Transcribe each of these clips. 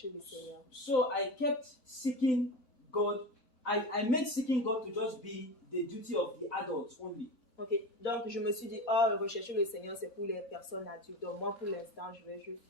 rechercher le Seigneur. So I kept seeking God. I made seeking God to just be the duty of the adults only. Ok, donc je me suis dit, oh, rechercher le Seigneur, c'est pour les personnes adultes. Donc moi, pour l'instant, je vais juste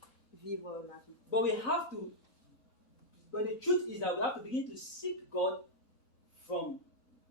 vivre ma vie. But the truth is that we have to begin to seek God from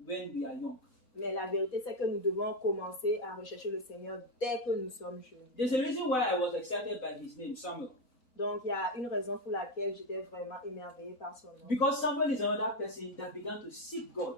when we are young. Mais la vérité, c'est que nous devons commencer à rechercher le Seigneur dès que nous sommes jeunes. There's a reason why I was excited by his name, Samuel. Donc, il y a une raison pour laquelle j'étais vraiment émerveillée par son nom. Because Samuel is another person that began to seek God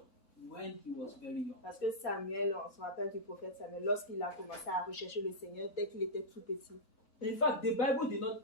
when he was very young. Parce que Samuel, on se rappelle du prophète Samuel, lorsqu'il a commencé à rechercher le Seigneur dès qu'il était tout petit. In fact, the Bible did not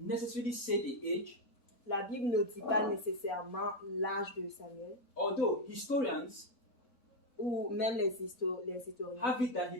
necessarily say the age. La Bible ne dit pas nécessairement l'âge de Samuel. Although historians Ou même les historiens. have it that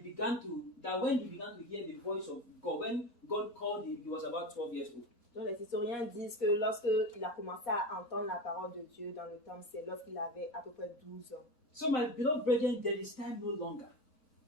when he began to hear the voice of God, when God called him, he was about 12 years old. Donc les historiens disent que lorsqu'il a commencé à entendre la parole de Dieu dans le temple, c'est lorsqu'il avait à peu près 12 ans. So my beloved brethren, there is time no longer.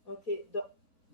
Ok, donc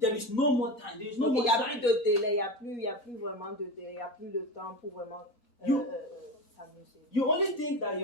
There is no more time. There is no il more n'y a time. plus de délai, il n'y a plus vraiment de délai, il n'y a plus de temps pour vraiment s'amuser. You only think that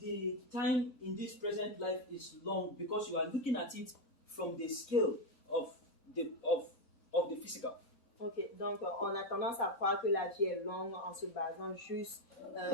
the time in this present life is long because you are looking at it from the scale of the physical. Ok, donc on a tendance à croire que la vie est longue en se basant juste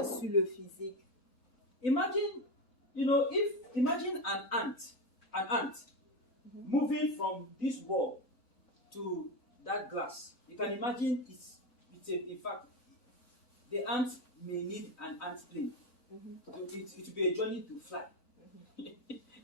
sur le physique. Imagine an ant moving from this wall to that glass. You can imagine in fact, the ant may need an ant plane. It will be a journey to fly.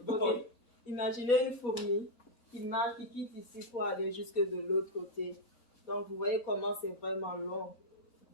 Okay. Imaginez une fourmi qui marche, qui quitte ici pour aller jusque de l'autre côté. Donc vous voyez comment c'est vraiment long.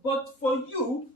But for you,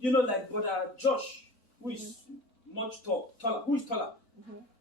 like Brother Josh, who is much taller, who is taller,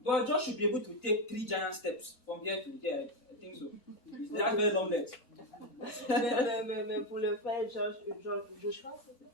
Brother Josh should be able to take 3 giant steps from here to here. I think so. He has very long legs. mais pour le faire, Joshua, c'est ça?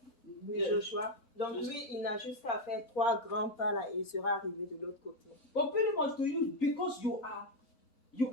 Oui, Joshua. Donc lui, il n'a juste qu'à faire 3 grands pas là et il sera arrivé de l'autre côté. But pretty much to you, because you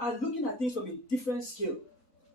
are looking at things from a different scale,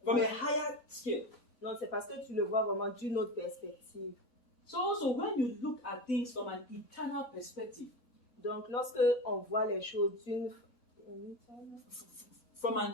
from a higher scale. Donc c'est parce que tu le vois vraiment d'une autre perspective. So also when you look at things from an eternal perspective, donc lorsque on voit les choses from a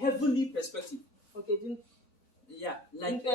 heavenly perspective. Okay, like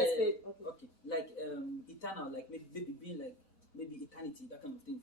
eternal, like maybe being like maybe eternity, that kind of thing.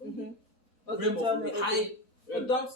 Donc,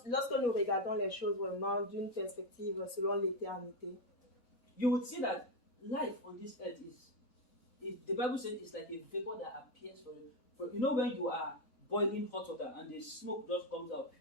lorsque nous regardons les choses vraiment d'une perspective selon l'éternité, you would see that life on this earth is the Bible says it's like a vapor that appears for when you are boiling hot water and the smoke just comes out.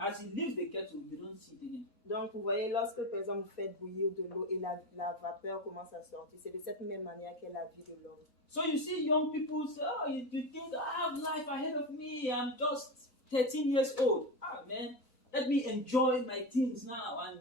As it leaves the kettle, you don't see it again. Donc, vous voyez, lorsque, par exemple, vous faites bouillir de l'eau et la vapeur commence à sortir, c'est de cette même manière qu'est la vie de l'homme. So you see young people say, oh, you think I have life ahead of me, I'm just 13 years old. Ah, man, let me enjoy my teens now. And,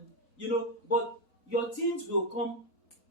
but your teens will come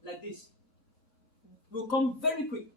like this. Will come very quick.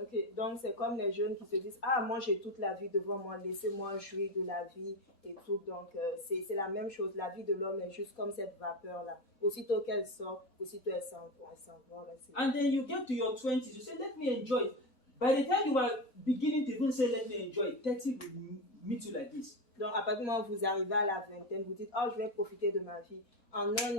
Ok, donc c'est comme les jeunes qui se disent, ah, moi j'ai toute la vie devant moi, laissez-moi jouir de la vie et tout. Donc c'est la même chose, la vie de l'homme est juste comme cette vapeur-là. Aussitôt qu'elle sort, aussitôt elle s'envole. And then you get to your 20s, you say, let me enjoy it. By the time you are beginning to even say, let me enjoy it, 30 will meet you like this. Donc à partir du moment où vous arrivez à la vingtaine, vous dites, oh, je vais profiter de ma vie. En un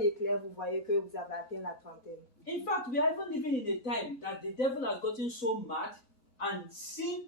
éclair, vous voyez que vous avez atteint la trentaine. In fact, we are even living in a time that the devil has gotten so mad and sin,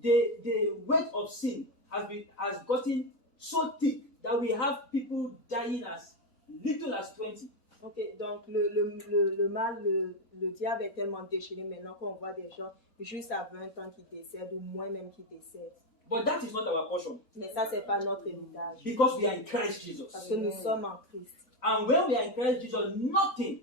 the weight of sin has gotten so thick that we have people dying as little as 20. Ok, donc le mal, le diable est tellement déchaîné maintenant qu'on voit des gens juste à 20 ans qui décèdent ou moins même qui décèdent. But that is not our portion. Mais ça, c'est pas notre héritage. Because we are in Christ Jesus. Parce que nous sommes en Christ. And when we are in Christ Jesus, nothing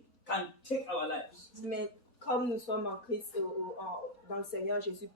can take our lives. Mais comme nous sommes en Christ, dans le Seigneur Jésus,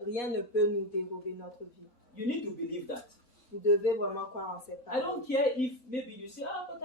rien ne peut nous dérober notre vie. You need to believe that. Vous devez vraiment croire en cette parole. I don't care if maybe you say, but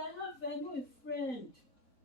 I know a friend.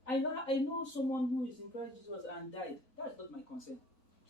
I know someone who is in Christ Jesus and died. That's not my concern.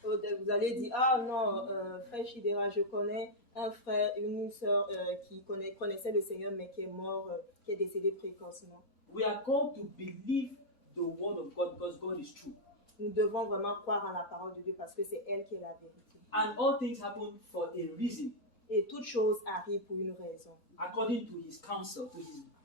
Vous allez dire, ah non, frère Chidera, je connais un frère, une soeur qui connaissait le Seigneur mais qui est mort, qui est décédé précocement. We are called to believe the word of God because God is true. Nous devons vraiment croire en la parole de Dieu parce que c'est elle qui est la vérité. And all things happen for a reason, Et toute chose arrive pour une raison. according to his counsel,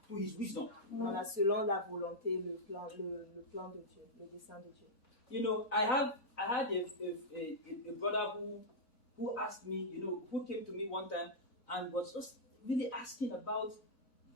to his wisdom. Voilà, selon la volonté, le plan de Dieu, le dessein de Dieu. You know, I had a brother who asked me, you know, who came to me one time and was just really asking about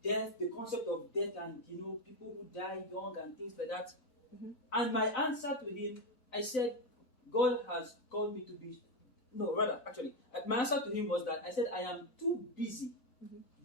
death, the concept of death, and you know, people who die young and things like that. Mhm. And my answer to him, I said, God has called me to be. No, rather, actually, my answer to him was that I said, I am too busy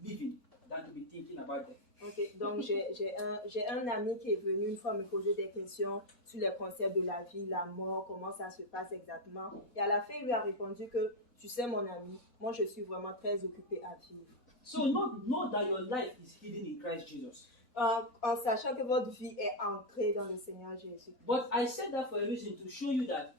living than to be thinking about death. Ok, donc j'ai un ami qui est venu une fois me poser des questions sur les concepts de la vie, la mort, comment ça se passe exactement. Et à la fin, il lui a répondu que, tu sais mon ami, moi je suis vraiment très occupée à vivre. So know that your life is hidden in Christ Jesus. En sachant que votre vie est ancrée dans le Seigneur Jésus. But I said that for a reason, to show you that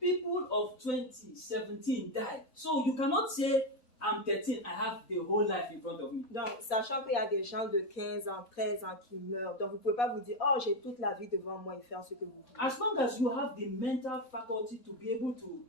people of 20, 17 died. So you cannot say, I'm 13, I have the whole life in front of me. Donc, sachant qu'il y a des gens de 15 ans, 13 ans qui meurent, donc vous ne pouvez pas vous dire, oh, j'ai toute la vie devant moi et faire ce que vous voulez. As long as you have the mental faculty to be able to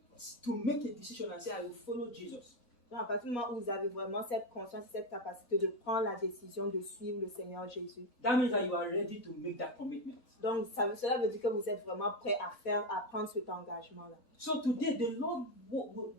make a decision and say, I will follow Jesus. Donc, à partir du moment où vous avez vraiment cette conscience, cette capacité de prendre la décision de suivre le Seigneur Jésus, That means that you are ready to make that commitment. donc cela veut dire que vous êtes vraiment prêt à prendre cet engagement-là. So today, the Lord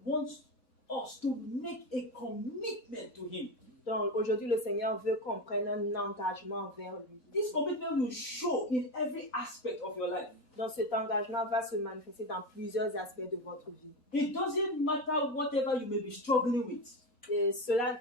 wants us to make a commitment to Him. Donc, aujourd'hui, le Seigneur veut qu'on prenne un engagement vers lui. This commitment will show in every aspect of your life. Donc, cet engagement va se manifester dans plusieurs aspects de votre vie. It doesn't matter whatever you may be struggling with. Et cela,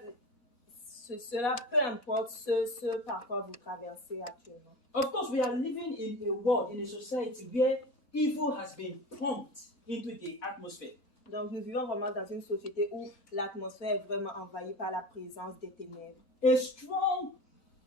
peu importe ce par quoi vous traversez actuellement. Of course, we are living in a world, in a society where evil has been pumped into the atmosphere. Donc, nous vivons vraiment dans une société où l'atmosphère est vraiment envahie par la présence des ténèbres. A strong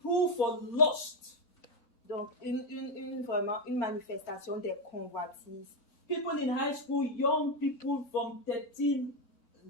pull for lust. Donc, vraiment une manifestation des convoitises. People in high school, young people from 13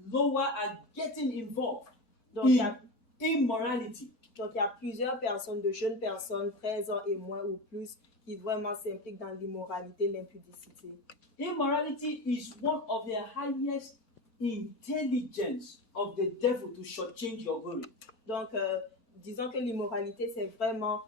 lower are getting involved Donc, il y in a immorality. Donc, il y a plusieurs personnes, de jeunes personnes, 13 ans et moins ou plus, qui vraiment s'impliquent dans l'immoralité, l'impudicité. Immorality is one of the highest intelligence of the devil to shortchange your glory. Donc, disons que l'immoralité, c'est vraiment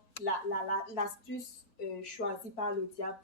l'astuce choisie par le diable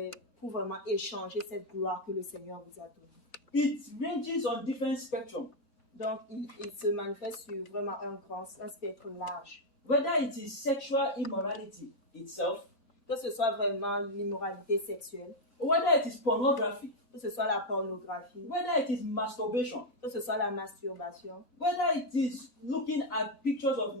pour vraiment échanger cette gloire que le Seigneur vous a donnée. It ranges on different spectrum. Donc, il se manifeste sur vraiment un spectre large. Whether it is sexual immorality itself, Que ce soit vraiment l'immoralité sexuelle, or whether it is pornography, que ce soit la pornographie, whether it is masturbation, que ce soit la masturbation, whether it is looking at pictures of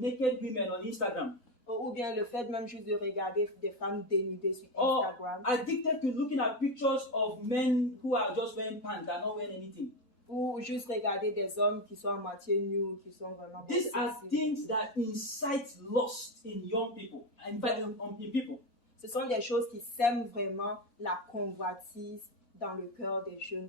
naked women on Instagram, ou bien le fait même juste de regarder des femmes dénudées sur or Instagram, addicted to looking at pictures of men who are just wearing pants and not wearing anything. ou juste regarder des hommes qui sont à moitié nus, qui sont vraiment... These are things that incite lust in young people, in fact, in people. Ce sont des choses qui sèment vraiment la convoitise dans le cœur des jeunes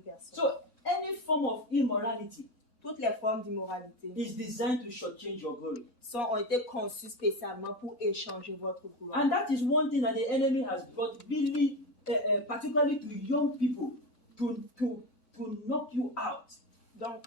personnes. So any form of immorality Toutes les formes d'immoralité is designed to shortchange your glory. ont été conçues spécialement pour échanger votre gloire. And that is one thing that the enemy has brought really, particularly to young people, to knock you out. Donc,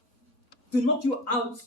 To knock you out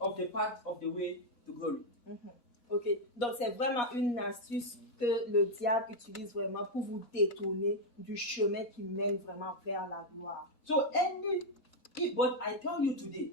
of the path of the way to glory. ok. Donc, c'est vraiment une astuce que le diable utilise vraiment pour vous détourner du chemin qui mène vraiment vers la gloire. So but I tell you today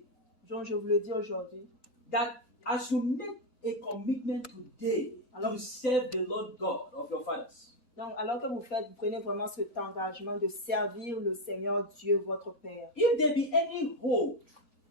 Donc, je vous le dis aujourd'hui, that as you make a commitment today to serve the Lord God of your fathers, donc, alors que vous prenez vraiment cet engagement de servir le Seigneur Dieu, votre Père, if there be any hold,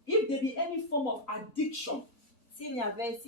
if there be any form of addiction, s'il y avait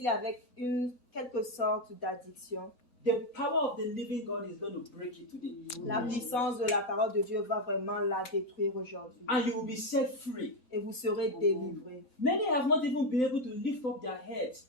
quelque sorte d'addiction, the power of the living God is going to break it today. la puissance de la parole de Dieu va vraiment la détruire aujourd'hui. And you will be set free. Et vous serez délivrés. Many have not even been able to lift up their heads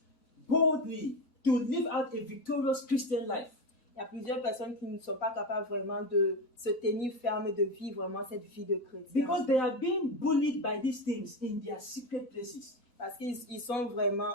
boldly to live out a victorious Christian life. Il y a plusieurs personnes qui ne sont pas capables vraiment de se tenir fermes et de vivre vraiment cette vie de chrétien. Because they are being bullied by these things in their secret places. Parce qu'ils sont vraiment...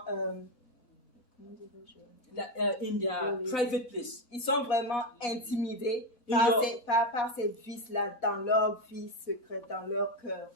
In their private place. Ils sont vraiment intimidés In par your- ces vices-là dans leur vie secrète, dans leur cœur.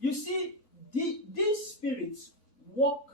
you see, these spirits walk,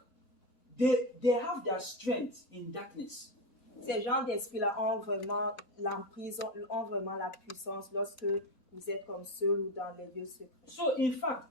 they have their strength in darkness. Ces genres d'esprits-là ont vraiment l'emprise, ont vraiment la puissance lorsque vous êtes comme seul ou dans les lieux secrets. So, in fact,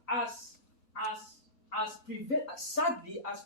sadly, as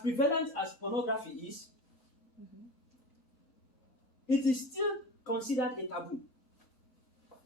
prevalent as pornography is, it is still considered a taboo.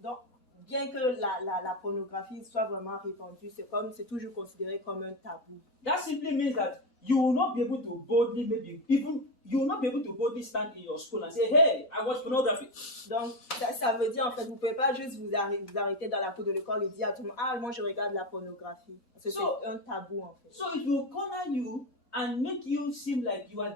Donc, bien que la pornographie soit vraiment répandue, c'est toujours considéré comme un tabou. That simply means that you will not be able to boldly, you will not be able to boldly stand in your school and say, hey, I watch pornography. Donc, ça veut dire, en fait, vous ne pouvez pas juste vous arrêter dans la cour de l'école et dire à tout le monde, ah, moi, je regarde la pornographie. C'est un tabou, en fait. So it will corner you and make you seem like you are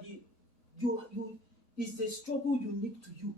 it's a struggle unique to you.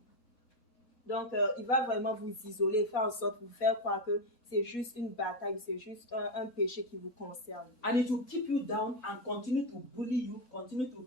Donc, il va vraiment vous isoler, faire en sorte de vous faire croire que c'est juste une bataille, c'est juste un péché qui vous concerne. And it will keep you down and continue to bully you, continue to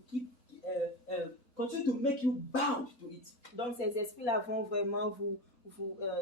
make you bound to it. Donc, ces esprits-là vont vraiment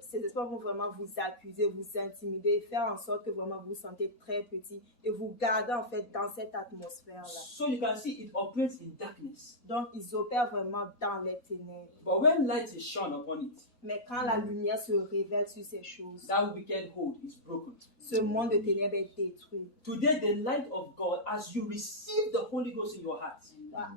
ces esprits vont vraiment vous accuser, vous intimider, faire en sorte que vraiment vous vous sentez très petit et vous gardez en fait dans cette atmosphère-là. So you can see it operates in darkness. Donc, ils opèrent vraiment dans les ténèbres. But when light is shone upon it, mais quand la lumière se révèle sur ces choses, that wicked hold is broken. Ce monde de ténèbres est détruit. Today, the light of God, as you receive the Holy Ghost in your heart.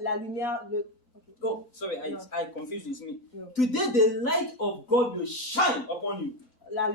La lumière, Oh, sorry, I confused with me. No. Today, the light of God will shine upon you. La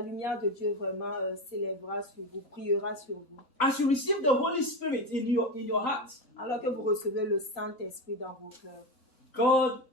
lumière de Dieu vraiment s'élèvera sur vous, brillera sur vous. As you receive the Holy Spirit in your heart, alors que vous recevez le Saint-Esprit dans vos cœurs, God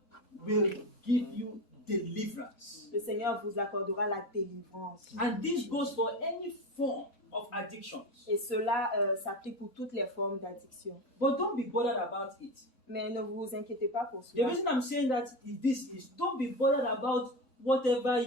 will give you deliverance. Le Seigneur vous accordera la délivrance. And this goes for any form of addictions. Et cela s'applique pour toutes les formes d'addiction. But don't be bothered about it. Mais ne vous inquiétez pas pour The cela. reason I'm saying that is don't be bothered about whatever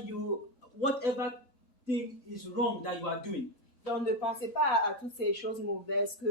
thing is wrong that you are doing. Donc ne pensez pas à toutes ces choses mauvaises que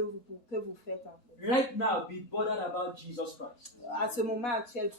vous faites en fait. Right now, be bothered about Jesus Christ. À ce moment actuel,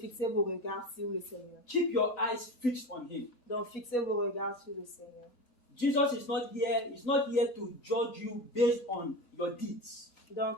fixez vos regards sur le Seigneur. Keep your eyes fixed on Him. Donc fixez vos regards sur le Seigneur. Jesus is not here. He's not here to judge you based on your deeds. Donc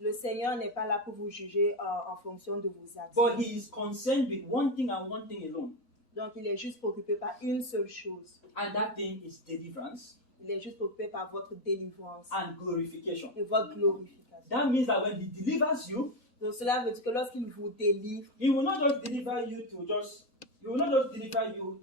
le Seigneur n'est pas là pour vous juger en fonction de vos actes. But He is concerned with one thing and one thing alone. Donc il est juste préoccupé par une seule chose. And that thing is deliverance. Il est juste préoccupé par votre délivrance And glorification. et votre glorification. That means that when He delivers you, donc cela veut dire que lorsqu'il vous délivre, He will not just deliver you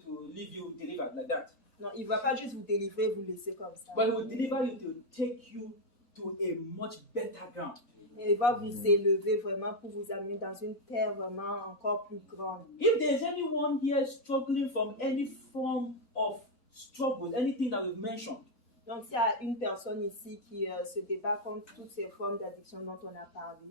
to leave you delivered like that. non, il ne va pas juste vous délivrer et vous laisser comme ça. But He will deliver you to take you to a much better ground. Et il va vous élever vraiment pour vous amener dans une terre vraiment encore plus grande. If there is anyone here struggling from any form of struggle, anything that we've mentioned, donc s'il y a une personne ici qui se débat contre toutes ces formes d'addiction dont on a parlé,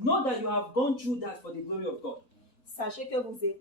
know that you have gone through that for the glory of God. Sachez que vous êtes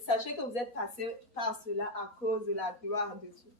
sachez que vous êtes passé par cela à cause de la gloire de Dieu.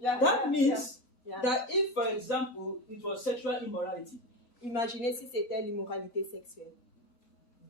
That means that if, for example, it was sexual immorality, imaginez si c'était l'immoralité sexuelle.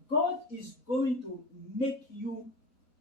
God is going to make you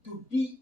to be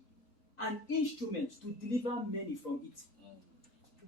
an instrument to deliver many from it.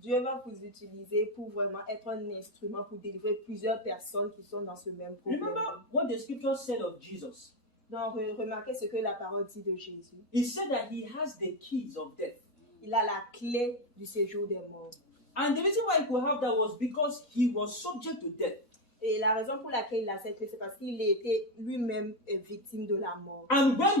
Dieu va vous utiliser pour vraiment être un instrument pour délivrer plusieurs personnes qui sont dans ce même problème. Remember what the scripture said of Jesus. Donc, remarquez ce que la parole dit de Jésus. He said that he has the keys of death. Il a la clé du séjour des morts. And the reason why he could have that was because he was subject to death. Et la raison pour laquelle il a cette clé, c'est parce qu'il était lui-même victime de la mort. And when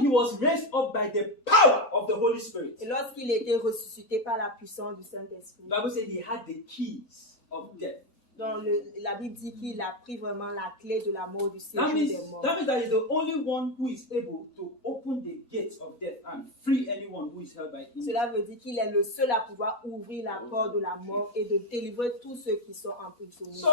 he was raised up by the power of the Holy Spirit, et lorsqu'il était ressuscité par la puissance du Saint-Esprit, the Bible said he had the keys of death. Donc la Bible dit qu'il a pris vraiment la clé de la mort du séjour That means des morts. that he's the only one who is able to open the gates of death and free anyone who is held by him. Cela veut dire qu'il est le seul à pouvoir ouvrir la porte de la mort et de délivrer tous ceux qui sont emprisonnés. So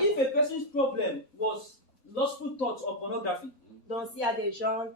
if a person's problem was lustful thoughts or pornography, donc s'il y a des gens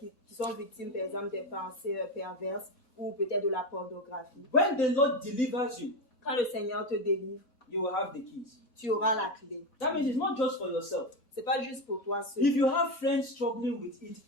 qui sont victimes par exemple des pensées perverses ou peut-être de la pornographie, when the Lord delivers you, quand le Seigneur te délivre, you will have the keys. tu auras la clé. That means it's not just for yourself. C'est pas juste pour toi seul. If you have friends struggling with it,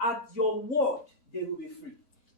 at your word, they will be free.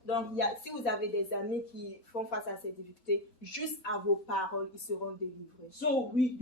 Donc, si vous avez des amis qui font face à ces difficultés, juste à vos paroles, ils seront délivrés. So we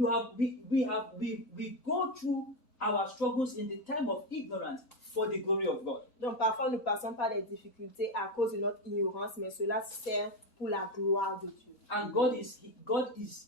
go through our struggles in the time of ignorance for the glory of God. Donc, parfois, nous passons par des difficultés à cause de notre ignorance, mais cela sert pour la gloire de Dieu. And God is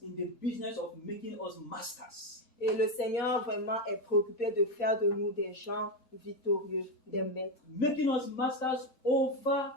in the business of making us masters. Et le Seigneur vraiment est préoccupé de faire de nous des gens victorieux, des maîtres. Making us masters over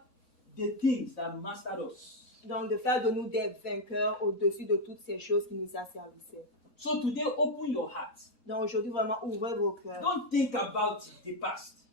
the things that mastered us. Donc, de faire de nous des vainqueurs au-dessus de toutes ces choses qui nous asservissaient. So today, open your heart. Donc, aujourd'hui, vraiment, ouvrez vos cœurs. Don't think about the past.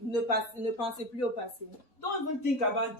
Ne pensez plus au passé. Don't even think about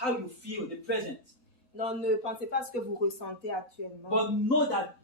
how you feel, the present. Donc, ne pensez pas à ce que vous ressentez actuellement. But know that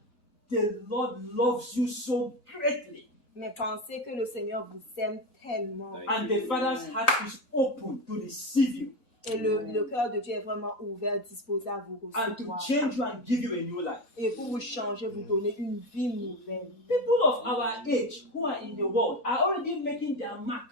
the Lord loves you so greatly. Mais pensez que le Seigneur vous aime tellement. And the Father's heart is open to receive you. Et le cœur de Dieu est vraiment ouvert, disposé à vous And to recevoir. change you and give you a new life. Et pour vous changer, vous donner une vie nouvelle. People of our age who are in the world are already making their mark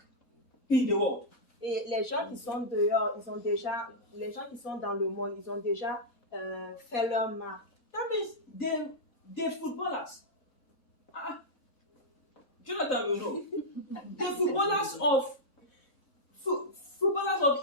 in the world. Et les gens qui sont dehors, les gens qui sont dans le monde, ils ont déjà fait leur marque. That means the footballers. Jonathan will know. The footballers of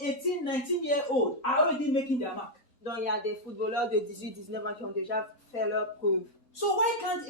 18, 19-year-old are already making their mark. Donc il y a des footballeurs de 18, 19 ans qui ont déjà fait leur preuve. So why can't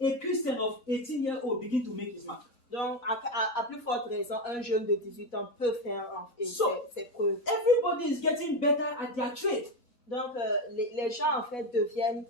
a Christian of 18-year-old begin to make his mark? Donc, à plus forte raison, un jeune de 18 ans peut faire ses preuves. Everybody is getting better at their trade. Donc, les gens, en fait, deviennent...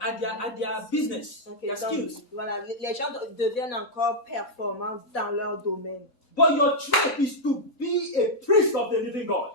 at their business, their skills. Voilà, les gens deviennent encore performants dans leur domaine. But your trade is to be a priest of the living God.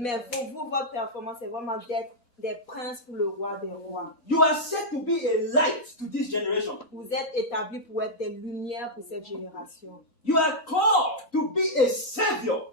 Mais pour vous, votre performance, c'est vraiment d'être des princes pour le roi des rois. You are set to be a light to this generation. Vous êtes établis pour être des lumières pour cette génération. You are called to be a savior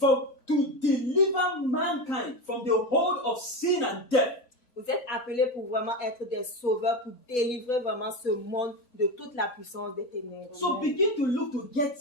to deliver mankind from the hold of sin and death. Vous êtes appelés pour vraiment être des sauveurs, pour délivrer vraiment ce monde de toute la puissance des ténèbres. So begin to begin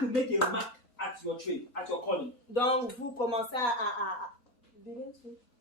to make a mark at your trade, at your calling. Donc vous commencez à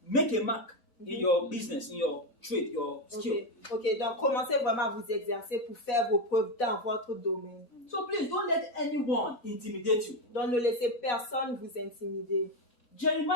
make a mark in your business, in your trade, your skill. Ok, donc commencez vraiment à vous exercer pour faire vos preuves dans votre domaine. So please don't let anyone intimidate you. Donc ne laissez personne vous intimider. When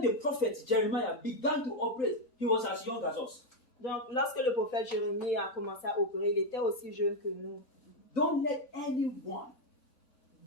the prophet Jeremiah began to operate, he was as young as us. Donc lorsque le prophète Jérémie a commencé à opérer, il était aussi jeune que nous. Don't let anyone,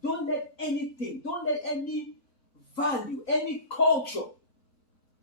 don't let anything, don't let any value, any culture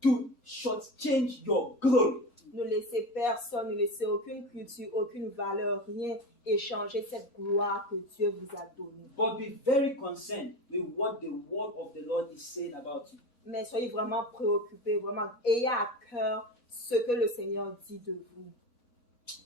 to shortchange your glory. Ne laissez personne, ne laissez aucune culture, aucune valeur, rien échanger cette gloire que Dieu vous a donnée. But be very concerned with what the word of the Lord is saying about you. Mais soyez vraiment préoccupés, vraiment ayez à cœur ce que le Seigneur dit de vous.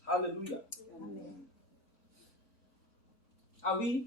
Hallelujah. Amen. Are we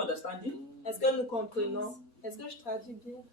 understanding? Est-ce que nous comprenons? Est-ce que je traduis bien?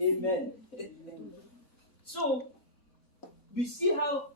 Amen. So, we see how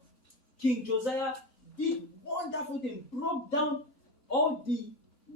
King Josiah did wonderful things, broke down all the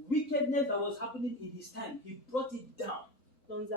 wickedness that was happening in his time. He brought it down. Donc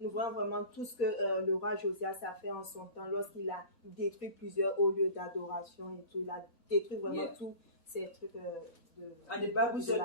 nous voyons vraiment tout ce que le roi Josias a fait en son temps lorsqu'il a détruit plusieurs hauts lieux d'adoration et tout. Il a détruit vraiment tous ces trucs And the Bible said,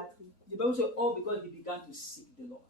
all because he began to seek the Lord.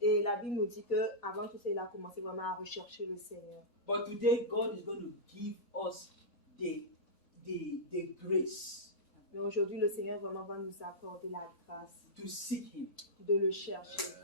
Et la Bible nous dit que avant tout ça, il a commencé vraiment à rechercher le Seigneur. But today, God is going to give us the grace. Mais aujourd'hui, le Seigneur vraiment va nous accorder la grâce to seek Him, de le chercher.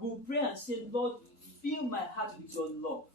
We'll pray and say, Lord, fill my heart with your love.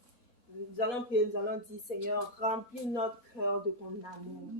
Nous allons prier, nous allons dire, Seigneur, remplis notre cœur de ton amour.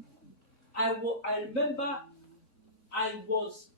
I remember I was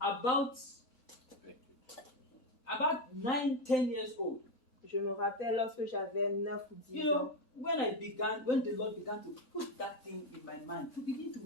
about 9-10 years old. Je me rappelle lorsque j'avais 9 ou 10 ans. When the Lord began to put that thing in my mind, to begin to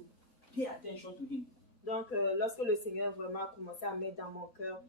pay attention to Him. Donc, lorsque le Seigneur vraiment a commencé à mettre dans mon cœur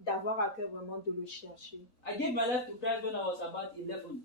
d'avoir à cœur vraiment de le chercher. I gave my life to Christ when I was about 11.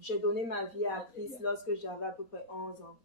J'ai donné ma vie à Christ lorsque j'avais à peu près 11 ans.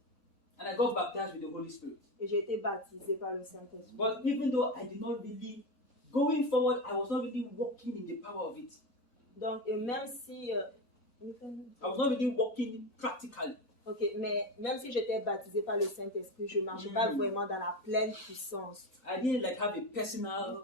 and I got baptized with the Holy Spirit. et j'ai été baptisé par le Saint-Esprit. But even though I did not really, going forward, I was not really walking in the power of it. Donc, et même si... I was not really walking practically. Ok, mais même si j'étais baptisé par le Saint-Esprit, je ne marchais pas vraiment dans la pleine puissance. I didn't like have a personal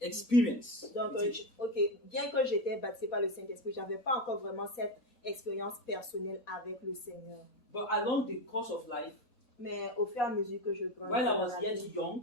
experience. Donc, with it. ok, bien que j'étais baptisé par le Saint-Esprit, je n'avais pas encore vraiment cette expérience personnelle avec le Seigneur. But along the course of life, Mais au fur et à mesure que je grandissais, while I dans was la yet vie, young,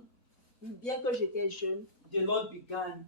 bien que j'étais jeune, the Lord began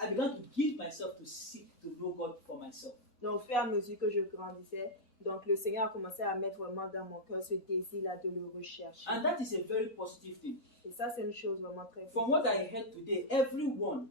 I began to give myself to seek to know God for myself. donc au fur et à mesure que je grandissais, donc le Seigneur a commencé à mettre vraiment dans mon cœur ce désir-là de le rechercher. And that is a very positive thing. Et ça, c'est une chose vraiment très From what I heard today, everyone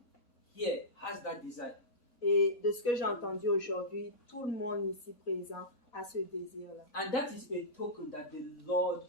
here has that desire. Et de ce que j'ai entendu aujourd'hui, tout le monde ici présent a ce désir-là. And that is a token that the Lord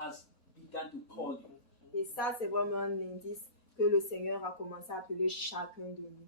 has begun to call you. Et ça, c'est vraiment un indice que le Seigneur a commencé à appeler chacun de nous.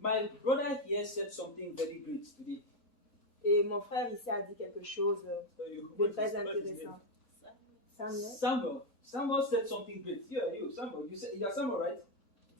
My brother here said something very great today. Et mon frère ici a dit quelque chose de What très is his name? intéressant. Samuel? Samuel said something great. Yeah, you, Samuel. You're Samuel, right?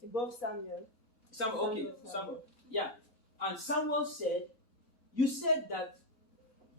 C'est Bob Samuel. Samuel, okay, Samuel. Samuel. Yeah. And Samuel said, you said that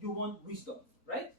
you want wisdom, right?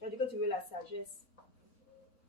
Tu as dit que tu veux la sagesse.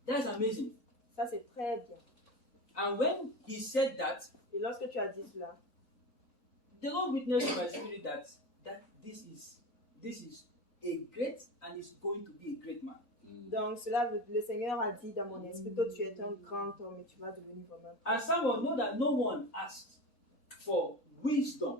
That's amazing. Ça, c'est très bien. And when he said that, Et lorsque tu as dit cela, the Lord witnessed to my spirit that this is a great and is going to be a great man. donc cela, le Seigneur a dit dans mon esprit que tu es un grand homme et tu vas devenir vraiment. And Samuel know that no one asked for wisdom.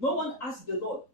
No one asked the Lord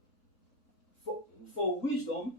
for wisdom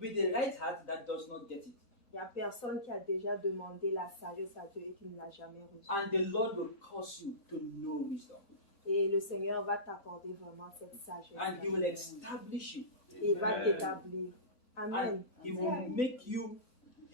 with the right heart that does not get it. Il n'y a personne qui a déjà demandé la sagesse à Dieu et qui ne l'a jamais reçue. And the Lord will cause you to know wisdom. Et le Seigneur va t'accorder vraiment cette sagesse. And he will establish you. Et il va t'établir. Amen. And he will make you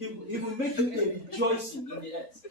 a rejoicing in the earth.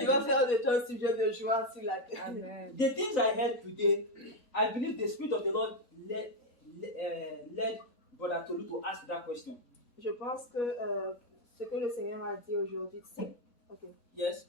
Il va faire de toi un sujet de joie sur la terre. The things I heard today, I believe the Spirit of the Lord led Brother Tolu to ask that question. Je pense que ce que le Seigneur a dit aujourd'hui, c'est... Okay. Yes?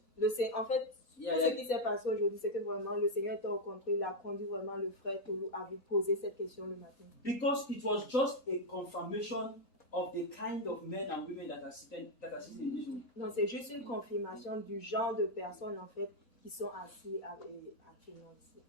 En fait, Yeah, ce yeah. qui s'est passé aujourd'hui, c'est que vraiment le Seigneur était au contrôle. Il a conduit vraiment le frère Tolu à lui poser cette question le matin. Because it was just a confirmation of the kind of men and women that are sitting in this room. Donc c'est juste une confirmation du genre de personnes en fait qui sont assis actuellement ici.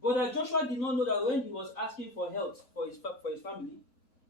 But Joshua did not know that when he was asking for help for his family,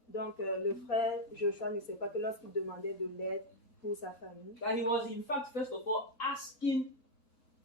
Donc le frère Joshua ne sait pas que lorsqu'il demandait de l'aide pour sa famille, that he was in fact first of all asking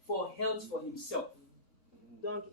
for help for himself. donc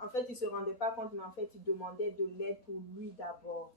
en fait il ne se rendait pas compte, mais en fait il demandait de l'aide pour lui d'abord.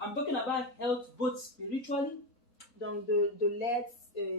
I'm talking about health both spiritually, Donc de l'aide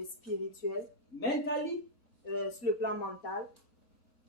spirituelle, mentally, sur le plan mental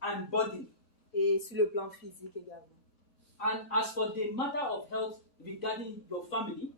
and body. et sur le plan physique également. And as for the matter of health regarding your family,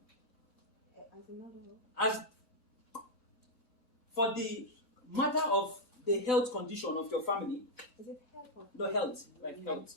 as for the matter of the health condition of your family, Is it health or- no health, like health.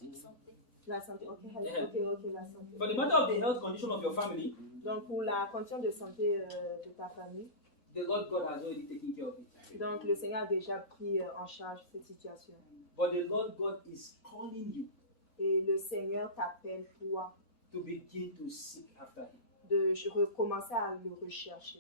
La santé, ok, health, Yeah. ok, la santé. For the matter of the health condition of your family, Donc pour la condition de santé de ta famille, the Lord God has already taken care of it. donc le Seigneur a déjà pris en charge cette situation. But the Lord God is calling you Et le Seigneur t'appelle toi to begin to seek after Him. de recommencer à le rechercher.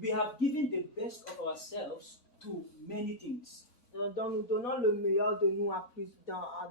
We have given the best of ourselves to many things, Donc nous donnons le meilleur de nous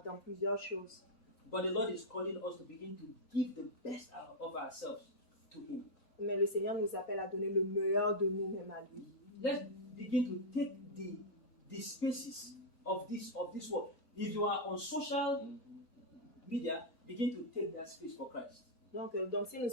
dans plusieurs choses. but the Lord is calling us to begin to give the best of ourselves to Him. Mais le Seigneur nous appelle à donner le meilleur de nous-mêmes à lui. Let's begin to take the spaces of this world. If you are on social media, begin to take that space for Christ. Donc si nous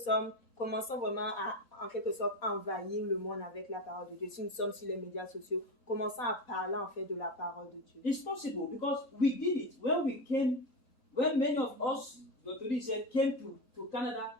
commençons vraiment à, en quelque sorte, envahir le monde avec la parole de Dieu, si nous sommes sur les médias sociaux, commençons à parler en fait de la parole de Dieu. It's possible because we did it when many of us, Dr. Lee said, came to Canada.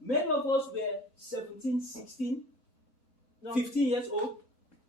Many of us were 17, 16, Donc, 15 years old.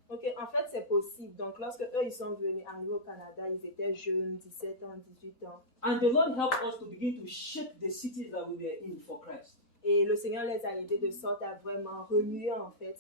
ok, en fait, c'est possible. Donc, lorsque eux, ils sont venus arriver au Canada, ils étaient jeunes, 17 ans, 18 ans. And the Lord helped us to begin to shake the cities that we were in for Christ. Et le Seigneur les a aidés de sorte à vraiment remuer en fait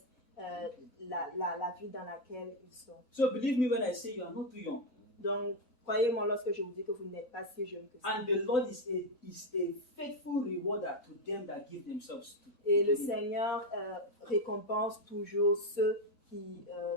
la vie dans laquelle ils sont. So believe me when I say you are not too young. Donc, croyez-moi lorsque je vous dis que vous n'êtes pas si jeune que ça. And the Lord is a faithful rewarder to them that give themselves to Et le Him. Seigneur récompense toujours ceux qui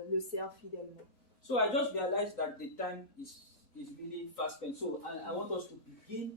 le servent fidèlement. So I just realized that the time is really fast spent. So I want us to begin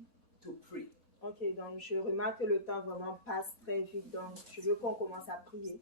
to pray. Ok, donc je remarque que le temps vraiment passe très vite. Donc, je veux qu'on commence à prier.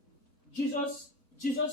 Jesus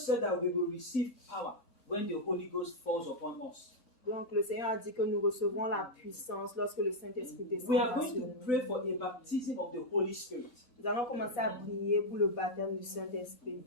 said that we will receive power when the Holy Ghost falls upon us. Donc, le Seigneur a dit que nous recevrons la puissance lorsque le Saint-Esprit We descendra are going sur to nous. pray for a baptism of the Holy Spirit. Nous allons commencer à prier pour le baptême du Saint-Esprit.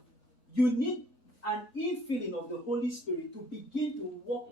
You need an infilling of the Holy Spirit to begin to walk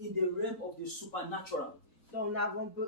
in the realm of the supernatural. Donc,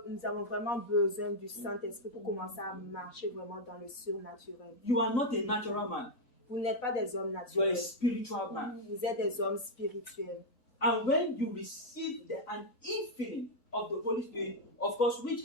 nous avons vraiment besoin du Saint-Esprit pour commencer à marcher vraiment dans le surnaturel. You are not a natural man. Vous n'êtes pas des hommes You are a naturels. spiritual man. Vous êtes des hommes spirituels. And when you receive an infilling of the Holy Spirit, of course, which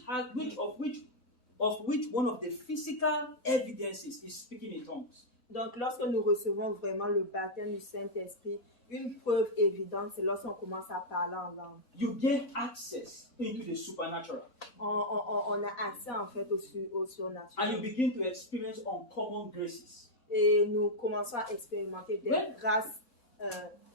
one of the physical evidences is speaking in tongues. Donc, lorsque nous recevons vraiment le baptême du Saint-Esprit, une preuve évidente, c'est lorsqu'on commence à parler en langue. You gain access into the supernatural. On a accès en fait au And you surnaturel. begin to experience uncommon graces. Et nous commençons à expérimenter des Ouais. grâces.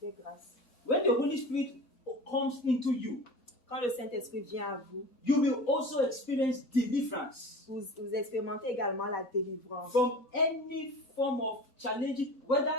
Des grâces. When the Holy Spirit comes into you, Quand le Saint-Esprit vient à vous, you will also experience deliverance vous expérimentez également la délivrance. from any form of challenges, whether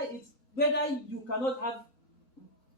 you cannot have,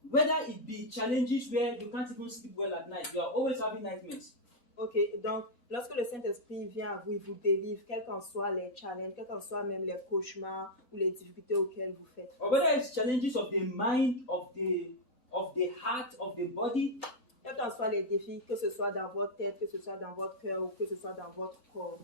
whether it be challenges where you can't even sleep well at night, you are always having nightmares. Ok, donc lorsque le Saint-Esprit vient à vous, il vous délivre, quels qu'en soient les challenges, quels qu'en soient même les cauchemars ou les difficultés auxquelles vous faites Or face. whether it's challenges of the mind, of the heart, of the body, Quels qu'en soient les défis, que ce soit dans votre tête, que ce soit dans votre cœur ou que ce soit dans votre corps,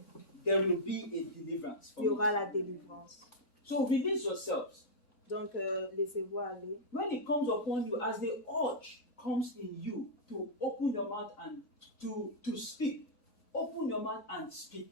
there will be a deliverance. il y From aura it. la délivrance. So release yourselves. Donc, laissez-vous aller. When it comes upon you, as the urge comes in you to open your mouth and to speak, open your mouth and speak.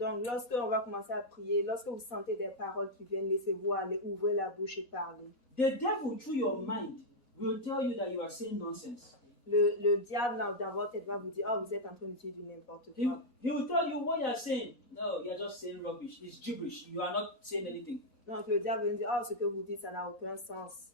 Donc, lorsque on va commencer à prier, lorsque vous sentez des paroles qui viennent, laissez-vous aller, ouvrez la bouche et parlez. The devil, through your mind, will tell you that you are saying nonsense. Le diable dans votre tête va vous dire, oh, vous êtes en train de dire du n'importe He, quoi. he will tell you what you are saying. No, you are just saying rubbish. It's gibberish. You are not saying anything. Donc, le diable va vous dire, oh, ce que vous dites, ça n'a aucun sens.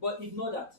But ignore that.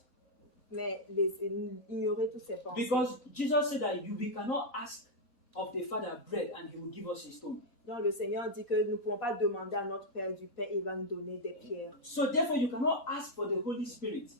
Mais ignorez toutes ces pensées. Because Jesus said that we cannot ask of the Father bread and he will give us a stone. Donc, le Seigneur dit que nous ne pouvons pas demander à notre Père du pain et il va nous donner des pierres. So therefore, you cannot ask for the Holy Spirit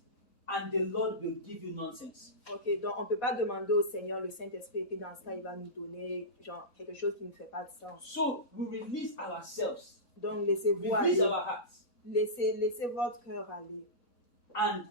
and the Lord will give you nonsense. Ok, donc on ne peut pas demander au Seigneur le Saint-Esprit et puis dans ce cas, il va nous donner genre, quelque chose qui ne fait pas de sens. So we release ourselves, Donc, laissez-vous release aller. our hearts, Laissez votre cœur aller. and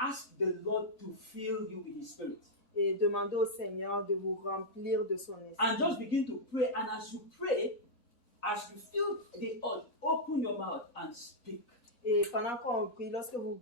ask the Lord to fill you with His Spirit. Et demandez au Seigneur de vous remplir de son esprit. And just begin to pray. And as you pray, as you feel the urge, open your mouth and speak. Et pendant qu'on prie, lorsque vous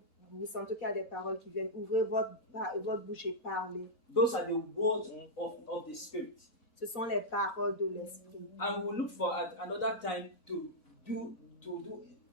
sentez qu'il y a des paroles qui viennent, ouvrez votre bouche et parlez. Those are the words of the Spirit. Ce sont les paroles de l'esprit. And we'll look for at another time to do.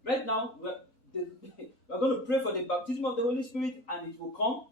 Right now, we're going to pray for the baptism of the Holy Spirit, and it will come.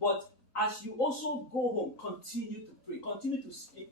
But as you also go home, continue to pray, continue to speak.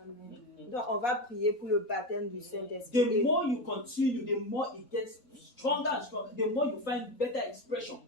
Amen. Donc, on va prier pour le baptême du Saint-Esprit. The Et- more you continue, the more it gets stronger and stronger. The more you find better expression.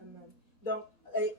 Amen. Donc,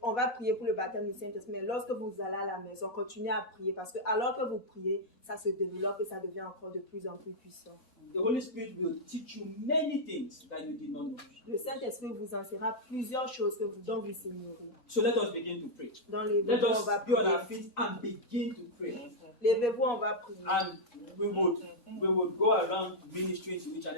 on va prier pour le baptême du Saint-Esprit. Mais lorsque vous allez à la maison, continuez à prier. Parce que alors que vous priez, ça se développe et ça devient encore de plus en plus puissant. The Holy Spirit will teach you many things that you did not know. Le Saint-Esprit vous enseignera plusieurs choses dont vous ignorez. So let us begin to pray. Dans les Let on us va be on our prier. feet and begin to pray. Levez-vous, on va prier. And we would go around ministering to each and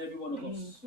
every one of us.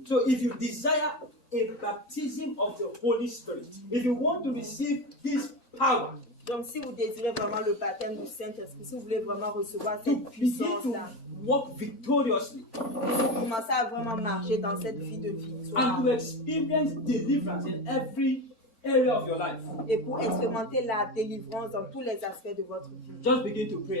So if you desire a baptism of the Holy Spirit, if you want to receive this power, Donc, si vous désirez vraiment le baptême du Saint-Esprit, si vous voulez vraiment recevoir to cette begin to puissance-là, walk victoriously commencez à vraiment marcher dans cette vie de victoire and to experience deliverance in every area of your life, et pour expérimenter la délivrance dans tous les aspects de votre vie. just begin to pray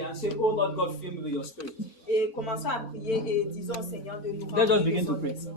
and say, Oh Lord God, fill me with your spirit. Et Et commençons à prier et disons au Seigneur de nous Let us remplir de begin to son pray. esprit.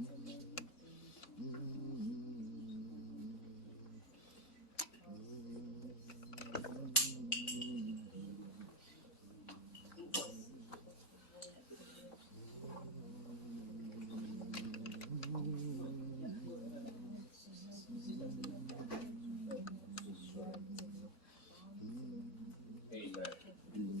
Amen.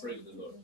Praise the Lord.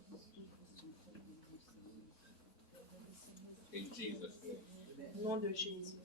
In Jesus' name. Au nom de Jésus.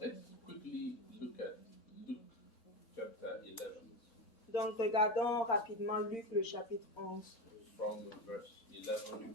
Let's quickly look at Luke chapter 11 Donc, regardons rapidement Luc, le chapitre 11, from verse 11.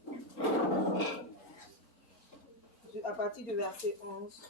à partir du verset 11.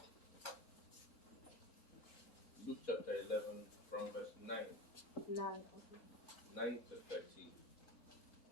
Luke chapter 11 from verse 9, 9. 9 to 13.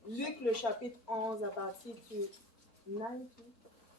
Luc, le chapitre 11, à partir du 9,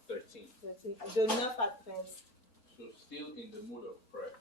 13. de 9 à 13. So still in the mood of prayer,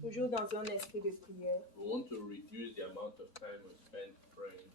Toujours dans un esprit de prière. we want to reduce the amount of time we spend praying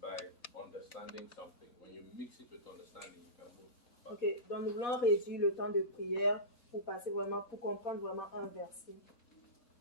by understanding something. When you mix it with understanding, you can move. Ok, donc nous voulons réduire le temps de prière pour passer vraiment, pour comprendre vraiment un verset.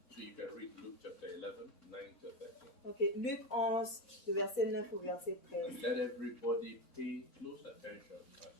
So you can read Luke chapter 11, 9 to 13. Ok, Luc 11, du verset 9 au verset 13. Let everybody pay close attention as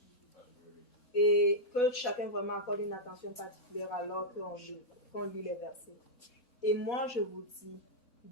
we read. Et que chacun vraiment accorde une attention particulière alors qu'on lit les versets. Et moi je vous dis,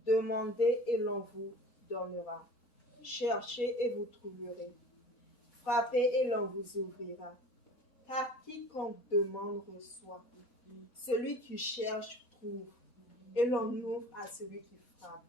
demandez et l'on vous donnera. Cherchez et vous trouverez. Frappez et l'on vous ouvrira. Car quiconque demande reçoit. Celui qui cherche trouve. Et l'on ouvre à celui qui frappe.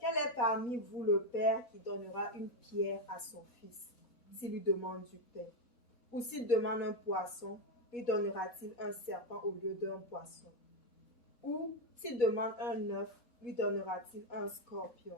Quel est parmi vous le père qui donnera une pierre à son fils s'il lui demande du pain? Ou s'il demande un poisson, lui donnera-t-il un serpent au lieu d'un poisson? Ou s'il demande un œuf, lui donnera-t-il un scorpion?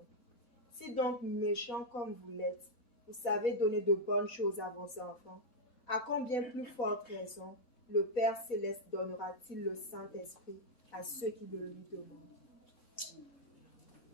Si donc méchant comme vous l'êtes, vous savez donner de bonnes choses à vos enfants, à combien plus forte raison le Père céleste donnera-t-il le Saint-Esprit à ceux qui le lui demandent?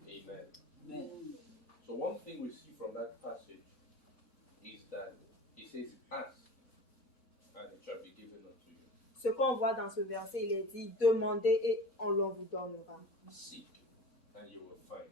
Amen. Amen. So one thing we see from that passage is that he says, ask, and it shall be given unto you. Ce qu'on voit dans ce verset, il est dit, demandez et on l'on vous donnera. Seek, and you will find.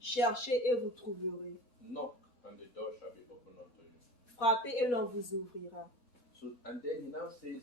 Cherchez et vous trouverez. Knock, and the door shall be opened unto you. Frappez et l'on vous ouvrira. So, and then he now says,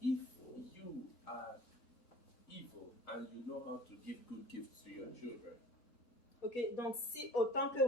if you are evil and you know how to give good gifts to your children, Ok, donc si autant que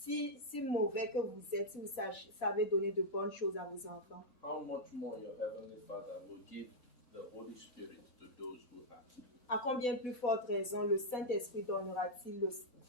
si mauvais que vous êtes, si vous savez donner de bonnes choses à vos enfants, how much more your heavenly Father will give the Holy Spirit to those who ask. à combien plus forte raison le Saint-Esprit donnera-t-il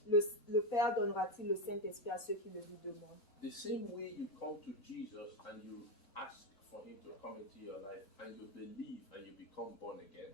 le Père donnera-t-il le Saint-Esprit à ceux qui le lui demandent? The same way you come to Jesus and you ask for him to come into your life and you believe and you become born again,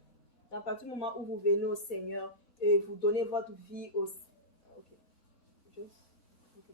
À partir du moment où vous venez au Seigneur et vous donnez votre vie au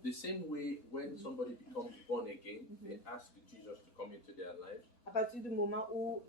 the same way when somebody becomes born again, they ask Jesus to come into their lives. à partir du moment où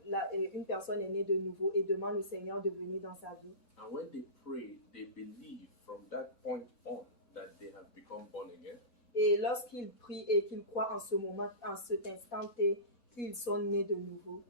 une personne est née de nouveau et demande au Seigneur de venir dans sa vie. And when they pray, they believe from that point on that they have become born again. Et lorsqu'ils prient et qu'ils croient en ce moment, en cet instant T, qu'ils sont nés de nouveau.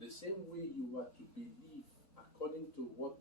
The same way you are to believe according to what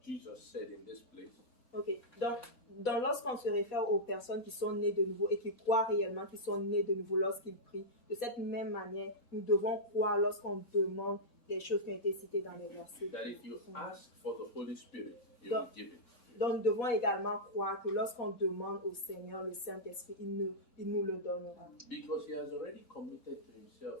Jesus said in this place. Ok, donc lorsqu'on se réfère aux personnes qui sont nées de nouveau et qui croient réellement qu'ils sont nés de nouveau lorsqu'ils prient, de cette même manière, nous devons croire lorsqu'on demande les choses qui ont été citées dans les versets. That if you ask for the Holy Spirit, He will give it. Donc nous devons également croire que lorsqu'on demande au Seigneur le Saint-Esprit, il nous le donnera. Because He has already committed to Himself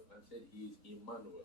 and said He is Emmanuel,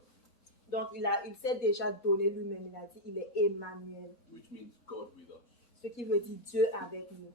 Donc il s'est déjà donné lui-même, il a dit il est Emmanuel, which means God with us. ce qui veut dire Dieu avec nous.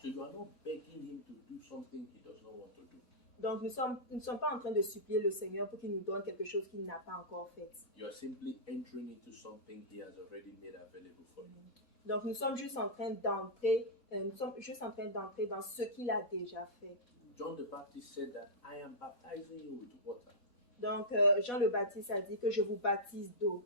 So you are not begging Him to do something He does not want to do. Donc nous ne sommes pas en train de supplier le Seigneur pour qu'il nous donne quelque chose qu'il n'a pas encore fait. You are simply entering into something He has already made available for you. Donc nous sommes juste en train d'entrer, dans ce qu'il a déjà fait. John the Baptist said that I am baptizing you with water. Donc Jean le Baptiste a dit que je vous baptise d'eau.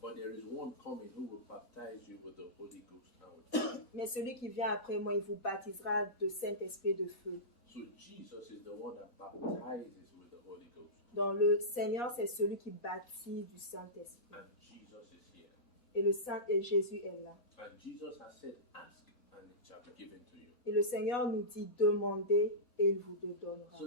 But there is one coming who will baptize you with the Holy Ghost and with fire. Mais celui qui vient après moi, il vous baptisera de Saint-Esprit et de feu. So Jesus is the one that baptizes with the Holy Ghost. Donc le Seigneur, c'est celui qui baptise du Saint-Esprit. And Jesus is here. Et le Saint et Jésus est là. And Jesus has said, ask and it shall be given to you. Et le Seigneur nous dit, demandez et il vous le donnera. So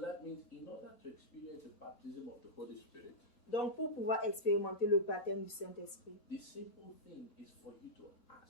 that means in order to experience the baptism of the Holy Spirit, Donc pour pouvoir expérimenter le baptême du Saint-Esprit, the simple thing is for you to ask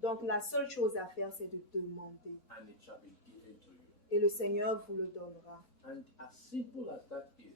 donc la seule chose à faire, c'est de demander. and it shall be given to you. Et le Seigneur vous le donnera. And as simple as that is,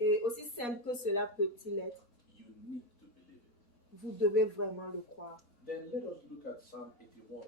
Et aussi simple que cela peut-il être, you need to believe it. vous devez vraiment le croire. Then let us look at Psalm 81.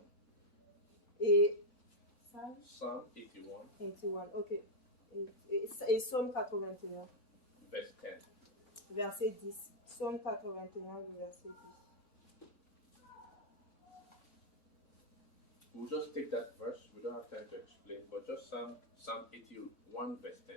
Et Psalm Psalm 81, 81, ok. Et Psaume 81, verse 10. verset 10. Psaume 81, verset 10. We'll just take that verse. We don't have time to explain, but just Psalm 81, verse 10.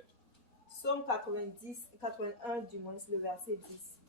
Psaume 81 du moins, le verset 10.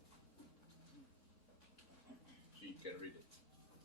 So you can read it.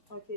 Ok.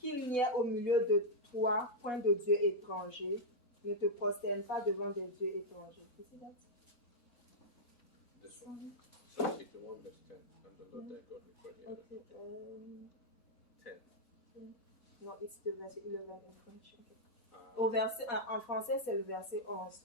Qu'il n'y ait au milieu de toi point de Dieu étranger, ne te prosterne pas devant des dieux étrangers. You see that? This one. Psalm 81, verse 10. And the Lord thy God will call you. Ok. 10. Non, it's the verset 11 in French. Okay. Ah, Au verset, en français, c'est le verset 11.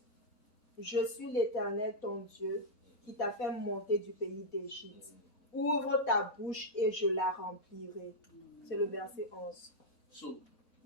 Je suis l'Éternel, ton Dieu, qui t'a fait monter du pays d'Égypte. Ouvre ta bouche et je la remplirai. C'est le verset 11. So,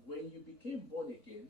when you became born again,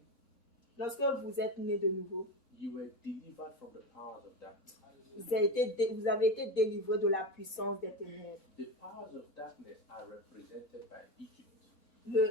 Lorsque vous êtes né de nouveau, you were delivered from the powers of darkness. vous avez été délivré de la puissance des ténèbres. The powers of darkness are represented by Egypt.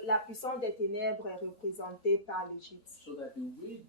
La puissance des ténèbres est représentée par l'Égypte. So that the way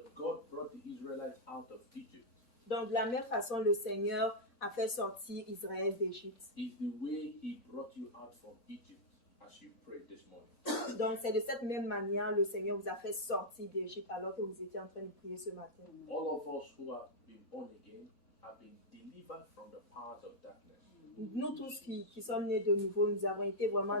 God brought the Israelites out of Egypt Donc, de la même façon, le Seigneur a fait sortir Israël d'Égypte. is the way He brought you out from Egypt as you prayed this morning. Donc, c'est de cette même manière le Seigneur vous a fait sortir d'Égypte alors que vous étiez en train de prier ce matin. All of us who have been born again have been delivered from the powers of darkness. Nous tous qui sommes nés de nouveau, nous avons été vraiment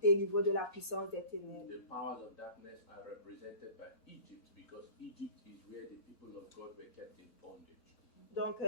délivrés de la puissance des ténèbres. The powers of darkness are represented by Egypt because Egypt is where the people of God were kept in bondage. Donc,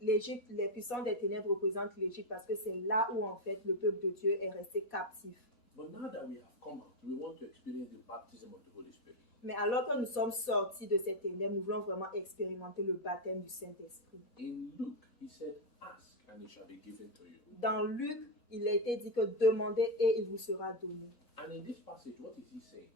l'Égypte, les puissances des ténèbres représentent l'Égypte parce que c'est là où, en fait, le peuple de Dieu est resté captif. But now that we have come out, we want to experience the baptism of the Holy Spirit. Mais alors que nous sommes sortis de ces ténèbres, nous voulons vraiment expérimenter le baptême du Saint-Esprit. In Luke, he said, ask and it shall be given to you. Dans Luc, il a été dit que demandez et il vous sera donné. And in this passage, what is he saying?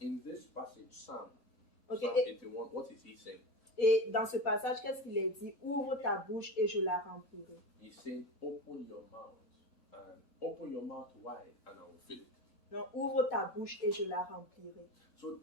In this passage, Psalm Okay, 81, what is he saying? et dans ce passage, qu'est-ce qu'il est dit? Ouvre ta bouche et je la remplirai. He's saying, open your mouth wide and I will fill it. Donc, ouvre ta bouche et je la remplirai. So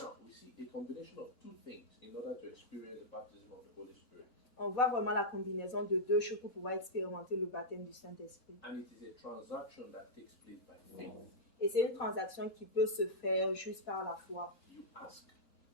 now we see a combination of two things in order to experience the baptism of the Holy Spirit. On voit vraiment la combinaison de deux choses pour pouvoir expérimenter le baptême du Saint-Esprit. And it is a transaction that takes place by faith. Et c'est une transaction qui peut se faire juste par la foi. You ask,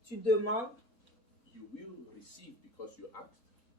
Tu demandes, you will receive because you asked,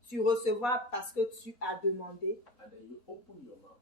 tu recevras parce que tu as demandé, and then you open your mouth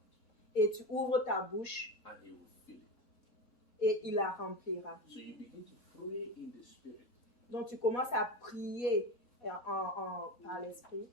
et tu ouvres ta bouche and He will fill it. et il la remplira. So you begin to pray in the Spirit. Donc tu commences à prier par l'Esprit.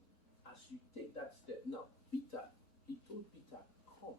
As you take that step, now Peter, he told Peter, come,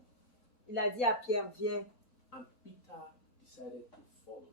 Il a dit à Pierre, viens. and Peter decided to follow.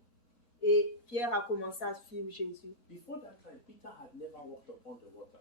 Et Pierre a commencé à suivre Jésus. Before that time, Peter had never walked upon the water.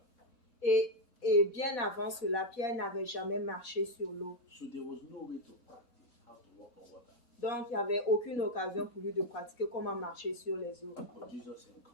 Et bien avant cela, Pierre n'avait jamais marché sur l'eau. So there was no way to practice how to walk on water. Donc, il n'y avait aucune occasion pour lui de pratiquer comment marcher sur les eaux. But Jesus said, come.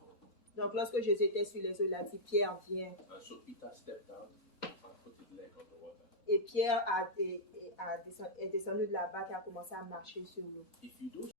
Donc, lorsque Jésus était sur les eaux, il a dit, Pierre, viens. And so Peter stepped out and put his leg on the water. Et Pierre est descendu de la barque et a commencé à marcher sur l'eau. If you don't